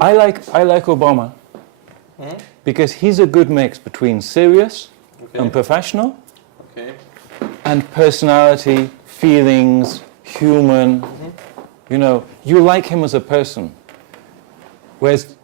I like Obama because he's a good mix between serious and professional, and personality, feelings, human. You know, you like him as a person. Whereas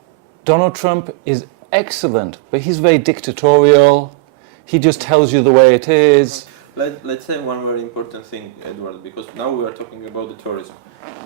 Donald Trump is excellent, but he's very dictatorial. He just tells you the way it is. Let's say one very important thing, Edward, because now we are talking about the tourism.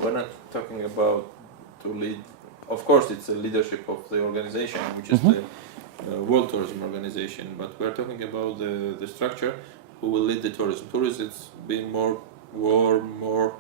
We're not talking about to lead. Of course, it's a leadership of the organization, which is the World Tourism Organization. But we are talking about the structure who will lead the tourism. Tourism is being more warm, more.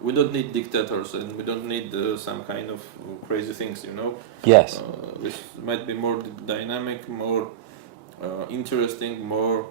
We don't need dictators, and we don't need some kind of crazy things, you know. Yes. This might be more dynamic, more interesting, more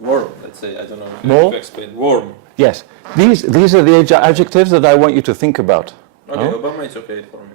warm. Let's say, I don't know how to explain. Warm. Yes. These are the adjectives that I want you to think about. Okay, Obama is okay for me.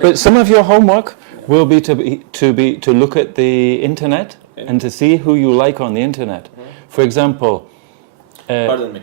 But some of your homework will be to look at the internet and to see who you like on the internet. For example. Pardon me.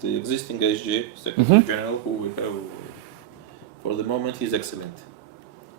The existing SG, Secretary General, who we have for the moment, he's excellent.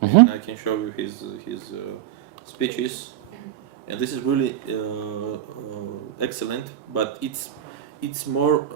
And I can show you his speeches, and this is really excellent. But it's more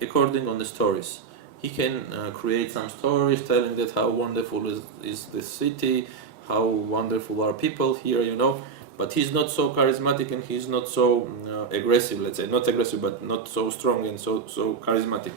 according on the stories. He can create some stories telling that how wonderful is the city, how wonderful are people here, you know. But he's not so charismatic, and he's not so aggressive. Let's say not aggressive, but not so strong and so charismatic.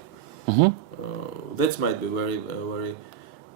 That might be very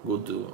good.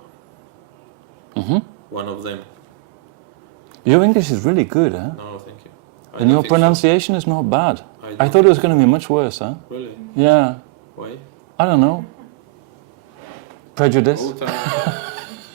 One of them. Your English is really good, huh? No, thank you. And your pronunciation is not bad. I thought it was going to be much worse, huh? Really? Yeah. Why? I don't know. Prejudice.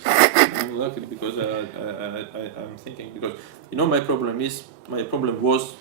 I'm lucky because I'm thinking, because you know my problem was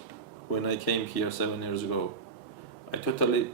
when I came here 7 years ago. I totally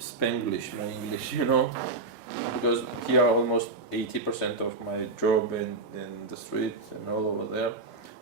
Spanglish my English, you know, because here almost 80% of my job in the street and all over there,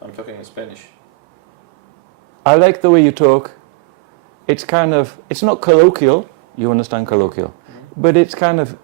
I'm talking in Spanish. I like the way you talk. It's kind of, it's not colloquial, you understand colloquial, but it's kind of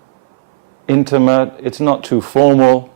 intimate, it's not too formal,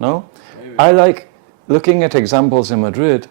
no? Maybe. I like looking at examples in Madrid.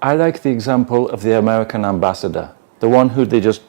I like the example of the American ambassador, the one who they just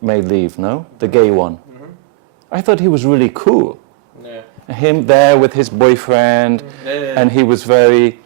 made leave, no? The gay one. I thought he was really cool. Yeah. Him there with his boyfriend, and he was very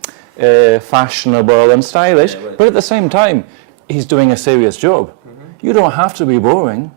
fashionable and stylish, but at the same time, he's doing a serious job. You don't have to be boring.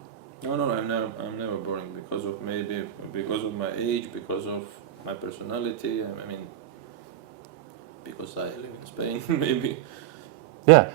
No, I'm never boring because of my age, because of my personality. I mean, because I live in Spain, maybe. Yeah,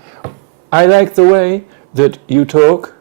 I like the way that you talk,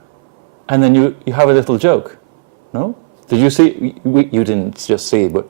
and then you have a little joke. No? Did you see? You didn't just see, but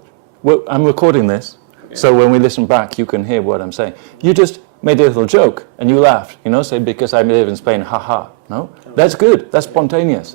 I'm recording this, so when we listen back, you can hear what I'm saying. You just made a little joke, and you laughed, you know, say, because I live in Spain, haha, no? That's good, that's spontaneous.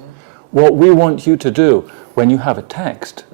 What we want you to do when you have a text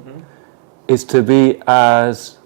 is to be as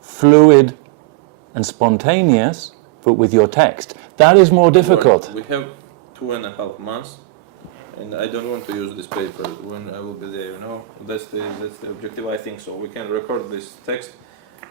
fluid and spontaneous, but with your text. That is more difficult. We have 2.5 months, and I don't want to use this paper when I will be there, you know. That's the objective, I think so. We can record this text.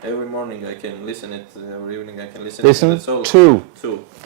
Every morning I can listen it, every evening I can listen to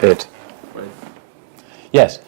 it. Right. Yes,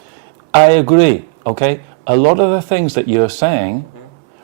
I agree, okay? A lot of the things that you're saying,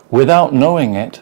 without knowing it,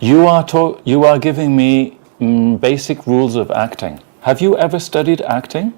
you are giving me basic rules of acting. Have you ever studied acting?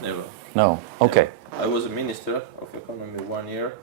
Never. No, okay. I was a minister of economy 1 year.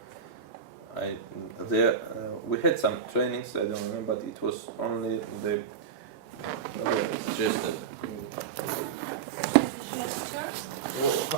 We had some trainings, I don't remember, but it was only the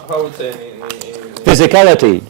how would say in physicality,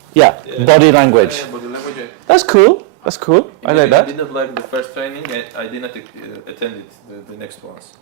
body language. Body language. That's cool. That's cool. I like that. I did not like the first training. I did not attend the next ones.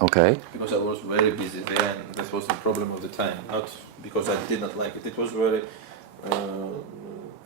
Okay. Because I was very busy there, and that was the problem of the time. Not because I did not like it. It was very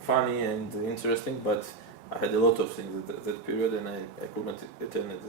funny and interesting, but I had a lot of things that period, and I could not attend it.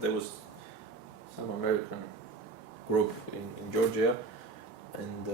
There was some American group in Georgia, and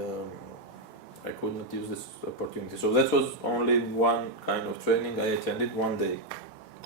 I could not use this opportunity. So that was only one kind of training I attended one day,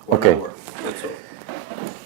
1 Okay. hour. That's all.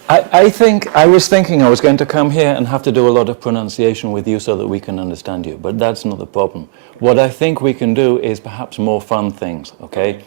I was thinking I was going to come here and have to do a lot of pronunciation with you so that we can understand you, but that's not the problem. What I think we can do is perhaps more fun things, okay?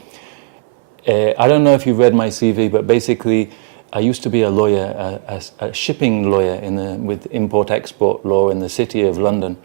I don't know if you've read my CV, but basically I used to be a lawyer, a shipping lawyer with import-export law in the city of London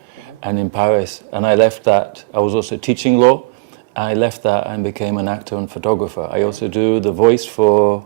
and in Paris, and I left that. I was also teaching law. I left that and became an actor and photographer. I also do the voice for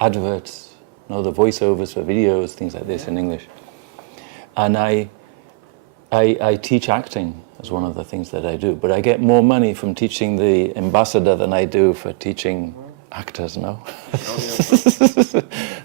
adverts, the voiceovers for videos, things like this in English. And I teach acting as one of the things that I do, but I get more money from teaching the ambassador than I do for teaching actors, no?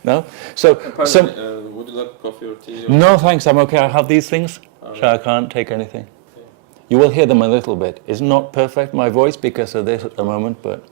No? So, would you like coffee or tea? Or no thanks, I'm okay. I have these things, so right. I can't take anything. Okay. You will hear them a little bit. It's not perfect, my voice, because of this at the moment, but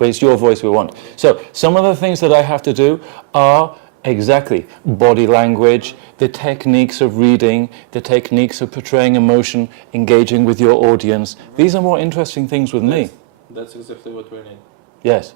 it's your voice we want. So, some of the things that I have to do are exactly body language, the techniques of reading, the techniques of portraying emotion, engaging with your audience. These are more interesting things with me. That's exactly what we need. Yes.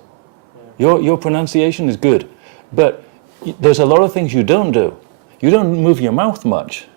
Your pronunciation is good, but there's a lot of things you don't do. You don't move your mouth much.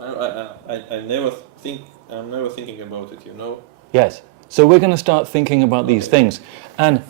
I'm never thinking about it, you know? Yes. So we're going to start thinking about these things. And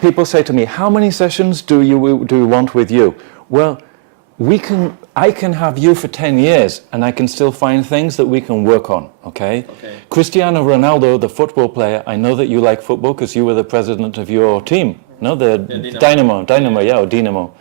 people say to me, how many sessions do you want with you? Well, I can have you for 10 years and I can still find things that we can work on, okay? Cristiano Ronaldo, the football player, I know that you like football because you were the president of your team, no? Dynamo, or Dynamo.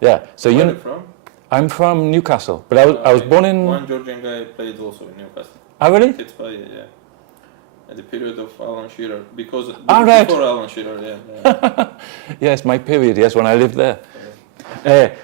Yeah. So where are you from? I'm from Newcastle, but I was born in... One Georgian guy played also in Newcastle. Oh, really? It's yeah. At the period of Alan Shearer, because right. before Alan Shearer, yeah. Yes, my period, yes, when I lived there.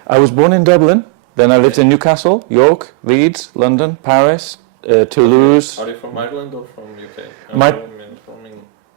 I was born in Dublin, then I lived in Newcastle, York, Leeds, London, Paris, Toulouse. Are you from Ireland or from UK?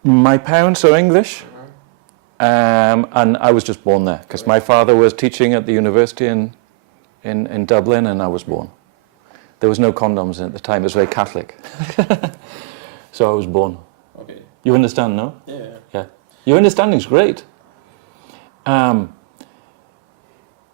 My parents are English, and I was just born there, because my father was teaching at the university in Dublin, and I was born. There was no condoms at the time, it was very Catholic. So I was born. Okay. You understand, no? Yeah. Your understanding is great.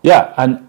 Yeah, and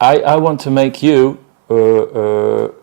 I want to make you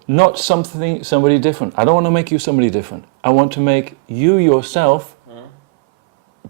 not somebody different. I don't want to make you somebody different. I want to make you yourself,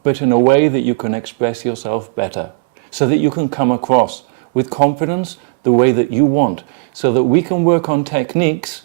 but in a way that you can express yourself better, so that you can come across with confidence the way that you want, so that we can work on techniques.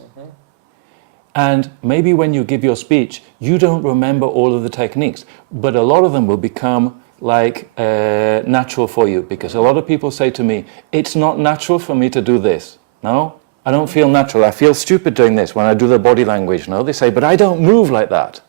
And maybe when you give your speech, you don't remember all of the techniques, but a lot of them will become like natural for you, because a lot of people say to me, it's not natural for me to do this. No, I don't feel natural. I feel stupid doing this when I do the body language. No, they say, but I don't move like that.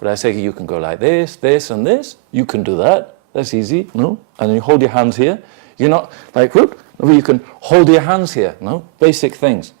But I say, you can go like this, this, and this. You can do that. That's easy. No, and you hold your hands here. You're not like, whoop. No, you can hold your hands here. No, basic things.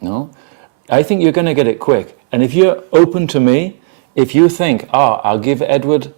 No. I think you're going to get it quick. And if you're open to me, if you think, I'll give Edward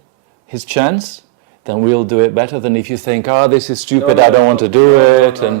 his chance, then we'll do it better than if you think, this is stupid, I don't want to do it. No, I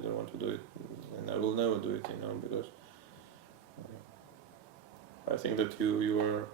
don't want to do it, and I will never do it, because I think that you are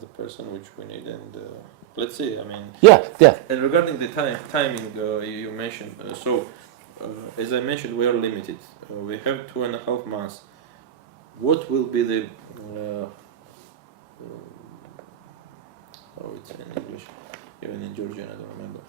the person which we need, and let's see. I mean. Yeah. And regarding the timing, you mentioned as I mentioned, we are limited. We have 2.5 months. What will be the it's in English, even in Georgian, I don't remember.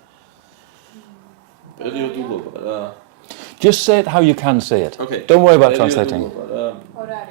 Just say it how you can say it. Okay. Don't worry about translating.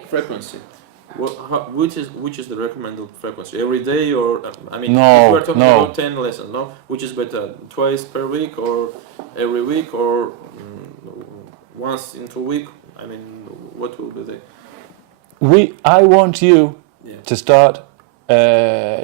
Frequency. Which is the recommended frequency? Every day, or if we're talking about 10 lessons, no? Which is better, twice per week, or every week, or once in 2 weeks? What will be the? I want you to start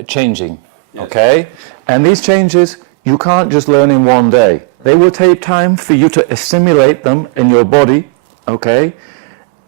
changing, okay? And these changes you can't just learn in one day. They will take time for you to assimilate them in your body, okay?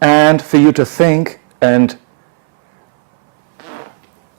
And for you to think, and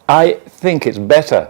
I think it's better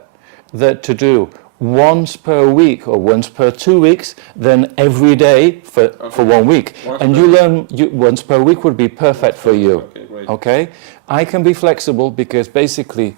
to do once per week or once per 2 weeks than every day for 1 week. And you learn once per week would be perfect for you. Okay, great. Okay? I can be flexible because basically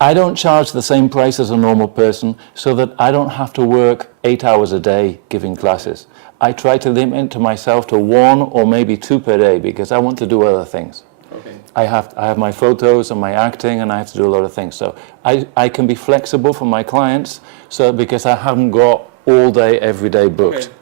I don't charge the same price as a normal person so that I don't have to work 8 hours a day giving classes. I try to limit to myself to 1 or maybe 2 per day because I want to do other things. Okay. I have my photos and my acting and I have to do a lot of things. So I can be flexible for my clients so because I haven't got all day, every day booked. Okay.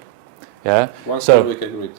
Yeah? Once So per week, agreed.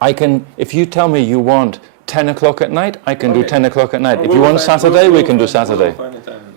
I can, if you tell me you want 10 o'clock at night, I can do Okay. 10 o'clock at night. Well, If you we'll want find- Saturday, we'll we can do find- Saturday. we'll find a time.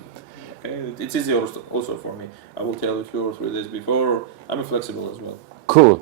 Okay, it's easy also for me. I will tell you 2 or 3 days before. I'm flexible as well. Cool.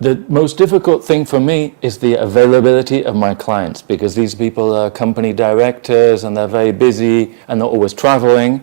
The most difficult thing for me is the availability of my clients because these people are company directors and they're very busy and they're always traveling.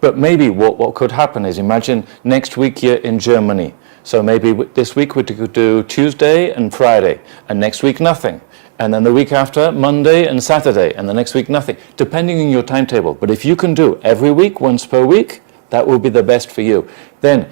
But maybe what could happen is imagine next week you're in Germany. So maybe this week we could do Tuesday and Friday and next week nothing. And then the week after, Monday and Saturday, and the next week nothing, depending on your timetable. But if you can do every week, once per week, that will be the best for you. Then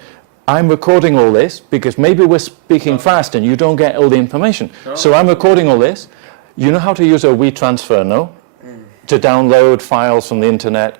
I'm recording all this because maybe we're speaking fast and you don't get all the information. So I'm recording all this. You know how to use a WeTransfer, no? To download files from the internet.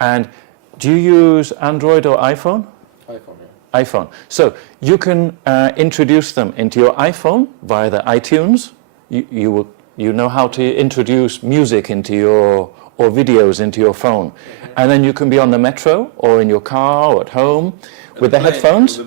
And do you use Android or iPhone? iPhone, yeah. iPhone. So you can introduce them into your iPhone via the iTunes. You know how to introduce music into your or videos into your phone, and then you can be on the metro or in your car or at home with the headphones. The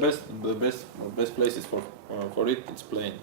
best places for it, it's plane.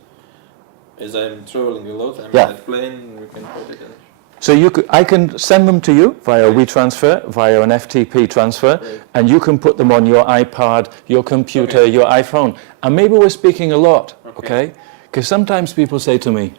As I'm traveling a lot, I'm Yeah. at plane. We can put it in. So I can send them to you via WeTransfer, via an FTP transfer, Right. and you can put them on your iPad, your computer, Okay. your iPhone, and maybe we're speaking a lot, Okay. okay? Because sometimes people say to me,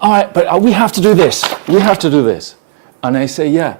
all right, but we have to do this, we have to do this. And I say, yeah,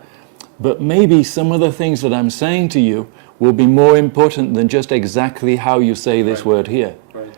but maybe some of the things that I'm saying to you will be more important than just exactly how you say this Right. word here. Right.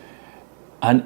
And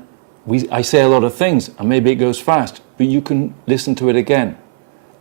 I say a lot of things, and maybe it goes fast, but you can listen to it again.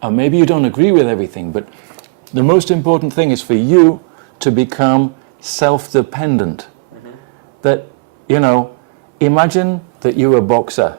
And maybe you don't agree with everything, but the most important thing is for you to become self-dependent. That, imagine that you're a boxer,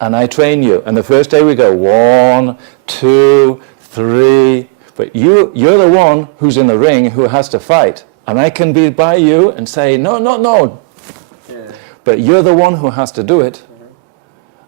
and I train you, and the first day we go 1, 2, 3, but you're the one who's in the ring who has to fight, and I can be by you and say, no, Yeah. but you're the one who has to do it,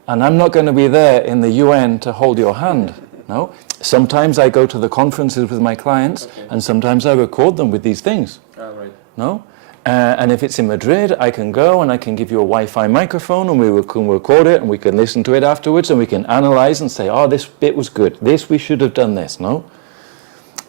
and I'm not going to be there in the UN to hold your hand, no? Sometimes I go to the conferences with my clients, Okay. and sometimes I record them with these things, All right. no? And if it's in Madrid, I can go and I can give you a Wi-Fi microphone and we can record it and we can listen to it afterwards and we can analyze and say, oh, this bit was good. This, we should have done this, no?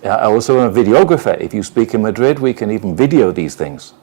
I also am a videographer. If you speak in Madrid, we can even video these things,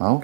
no?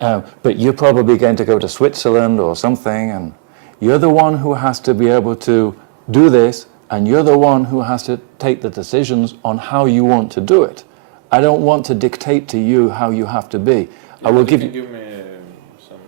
Okay. But you're probably going to go to Switzerland or something and you're the one who has to be able to do this and you're the one who has to take the decisions on how you want to do it. I don't want to dictate to you how you have to be. I will give you... Give me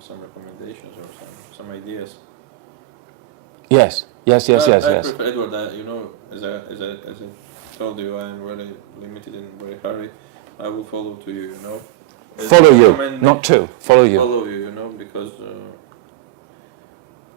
some recommendations or some ideas. Yes. I Yes. prefer Edward. As I told you, I am very limited and very hurry. I will follow to you. As Follow you, recommend me, not to. Follow you. Follow you. Because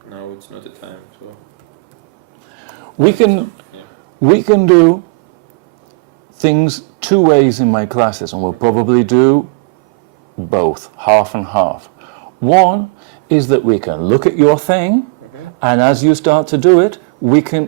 now it's not the time. So We can do things 2 ways in my classes, and we'll probably do both, half and half. One is that we can look at your thing, and as you start to do it,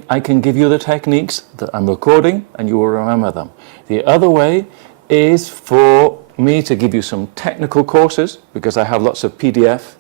I can give you the techniques that I'm recording, and you will remember them. The other way is for me to give you some technical courses, because I have lots of PDF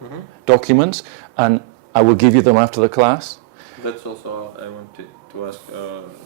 documents, and I will give you them after the class. that's also I wanted to ask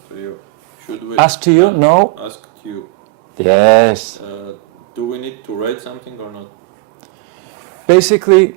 to you. Should we Ask to you? No? ask you? Yes. Do we need to write something or not? Basically,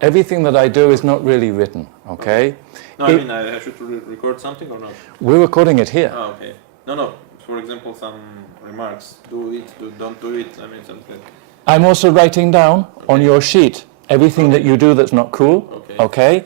everything that I do is not really written, okay? No, I mean, I should record something or not? We're recording it here. Oh, okay. No. For example, some remarks. Do it, don't do it. I mean, something. I'm also writing down on your sheet everything that you do that's not cool, Okay. okay?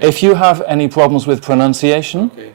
If you have any problems with pronunciation, Okay.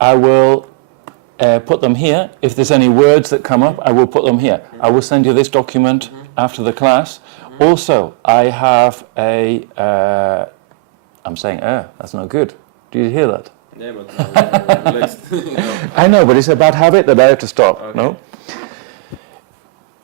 I will put them here. If there's any words that come up, I will put them here. I will send you this document after the class. Also, I have a... I'm saying, that's not good. Do you hear that? Yeah, but let's, I know, but it's a bad habit that I have to stop, Okay. no?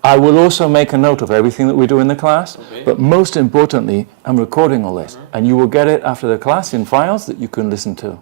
I will also make a note of everything that we do in the class, Okay. but most importantly, I'm recording all this, and you will get it after the class in files that you can listen to. Okay.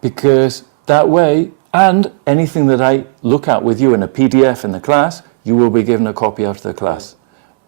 Because that way, and anything that I look at with you in a PDF in the class, you will be given a copy after the class.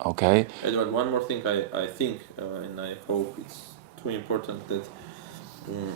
Okay? Edward, one more thing I think, and I hope it's too important, that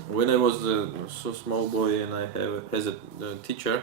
when I was so small boy and I have as a teacher,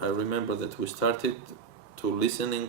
I remember that we started to listening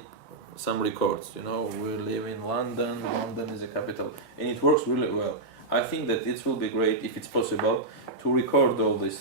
some records. You know, we live in London. London is a capital, and it works really well. I think that it will be great if it's possible to record all this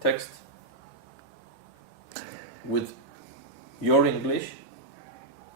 text with your English,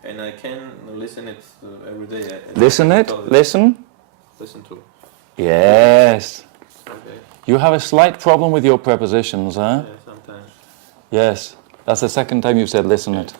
and I can listen it every day. Listen it? Listen? Listen to. Yes. Okay. You have a slight problem with your prepositions, huh? Yeah, sometimes. Yes. That's the second time you've said listen it.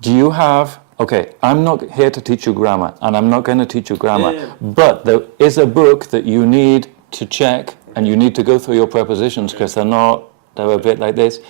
Do you have... Okay, I'm not here to teach you grammar, and I'm not going to teach you grammar, Yeah. but there is a book that you need to check, and you need to go through your prepositions, because they're a bit like this.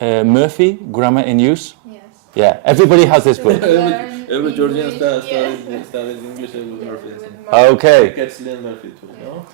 Murphy, Grammar in Use? Yes. Yeah, everybody has this book. Every Georgian English, studied English with Murphy. Okay, Cats Cillian Murphy too, no?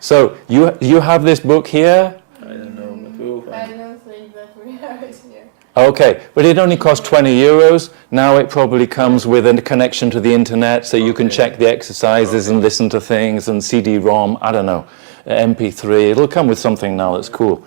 so you have this book here? I don't know, but we'll I find it. don't think that we have it here. Okay, but it only costs 20 euros. Now it probably comes with a connection to the internet, so you can Okay. check the exercises and listen to things, and CD-ROM, I don't know, MP3. It'll come with something now that's cool.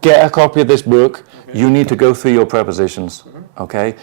Get a copy of this book. You need to go through your prepositions, okay?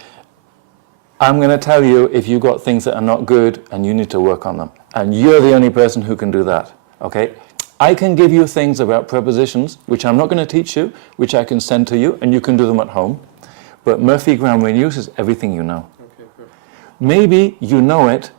I'm going to tell you if you've got things that are not good, and you need to work on them. And you're the only person who can do that, okay? I can give you things about prepositions, which I'm not going to teach you, which I can send to you, and you can do them at home. But Murphy Grammar in Use is everything you know. Okay, perfect. Maybe you know it,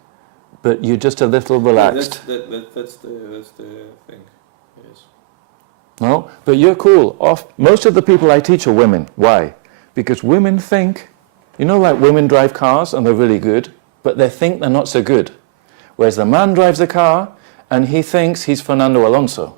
but you're just a little relaxed. That's the thing. Yes. No? But you're cool. Most of the people I teach are women. Why? Because women think, you know, like women drive cars and they're really good, but they think they're not so good. Whereas the man drives a car and he thinks he's Fernando Alonso,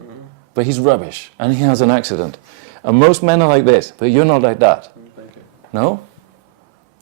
but he's rubbish and he has an accident. And most men are like this, but you're not like that. Thank you. No?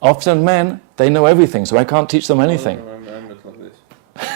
Often men, they know everything, so I can't teach them anything. No, I'm not like this.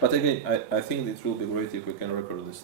But again, I think it will be great if we can record this.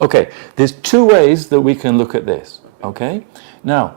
Okay, there's two ways that we can look at this, okay? Now,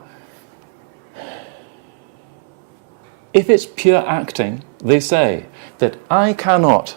if it's pure acting, they say that I cannot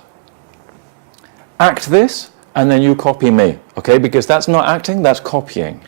act this and then you copy me, okay? Because that's not acting, that's copying.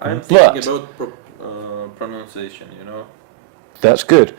I'm thinking But- about pronunciation, you know. That's good.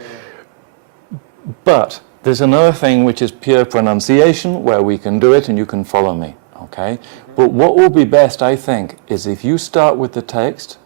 But there's another thing which is pure pronunciation where we can do it and you can follow me, okay? But what will be best, I think, is if you start with the text,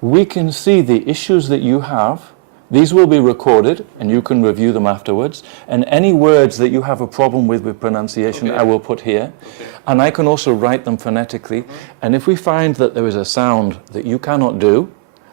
we can see the issues that you have. These will be recorded and you can review them afterwards. And any words that you have a problem with pronunciation, Okay. I will put here. Okay. And I can also write them phonetically. And if we find that there is a sound that you cannot do,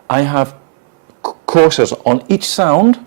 I have courses on each sound,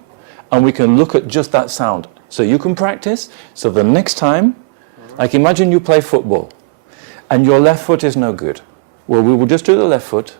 and we can look at just that sound. So you can practice. So the next time, like imagine you play football, and your left foot is no good. Well, we will just do the left foot,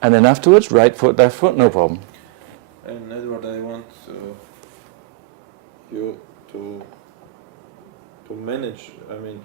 and then afterwards, right foot, left foot, no problem. And Edward, I want you to manage. I mean,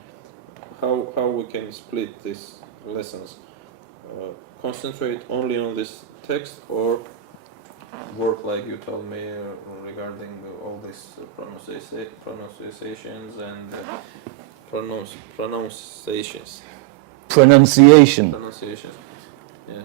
how we can split these lessons? Concentrate only on this text, or work like you told me regarding all these pronunciations and pronunciations. Pronunciation. Pronunciations. Yeah.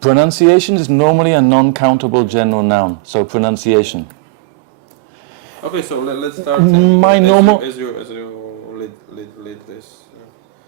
Pronunciation is normally a non-countable general noun, so pronunciation. Okay, so let's start. My normal- as you lead this.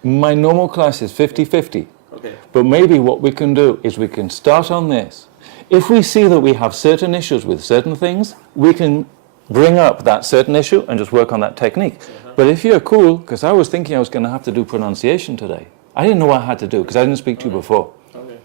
My normal class is 50-50. Okay. But maybe what we can do is we can start on this. If we see that we have certain issues with certain things, we can bring up that certain issue and just work on that technique. But if you're cool, because I was thinking I was going to have to do pronunciation today. I didn't know what I had to do because I didn't speak to you before. Okay.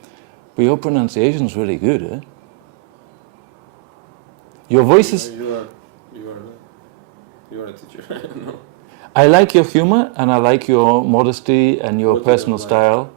But your pronunciation's really good, eh? Your voice is... You are a teacher. No. I like your humor and I like your modesty and your What do you personal like? style.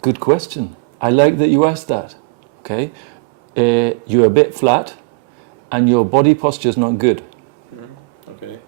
Good question. I like that you asked that. Okay, you're a bit flat, and your body posture's not good. Okay.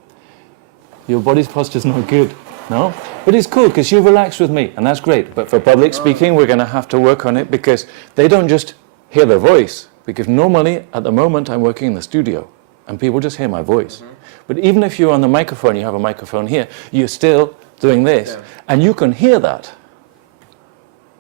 Your body's posture's not good. No, but it's cool because you relax with me, and that's great. But for public speaking, we're going to have to work on it because they don't just hear the voice. Because normally, at the moment, I'm working in the studio, and people just hear my voice. But even if you're on the microphone, you have a microphone here, you're still doing this, and you can hear that.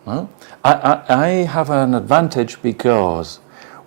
No? I have an advantage because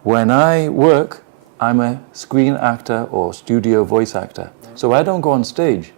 when I work, I'm a screen actor or studio voice actor. So I don't go on stage.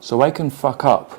So I can fuck up,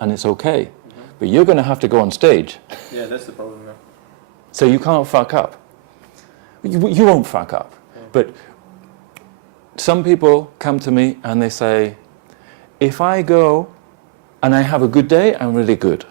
and it's okay. But you're going to have to go on stage. Yeah, that's the problem now. So you can't fuck up. You won't fuck up. But some people come to me and they say, if I go and I have a good day, I'm really good.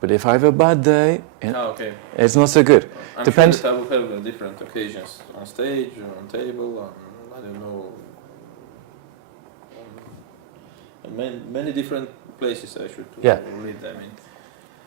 But if I have a bad day, Okay. it's not so good. I'm Depends. sure that I will have different occasions on stage, or on table, on, I don't know, many different places I should read them in.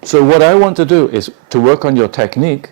So what I want to do is to work on your technique.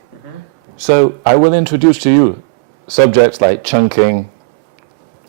So I will introduce to you subjects like chunking,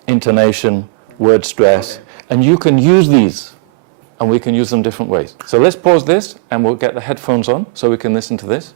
intonation, word stress, and you can use these, and we can use them different ways. So let's pause this, and we'll get the headphones on so we can listen to this.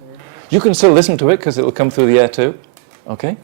You can still listen to it because it will come through the air too. Okay?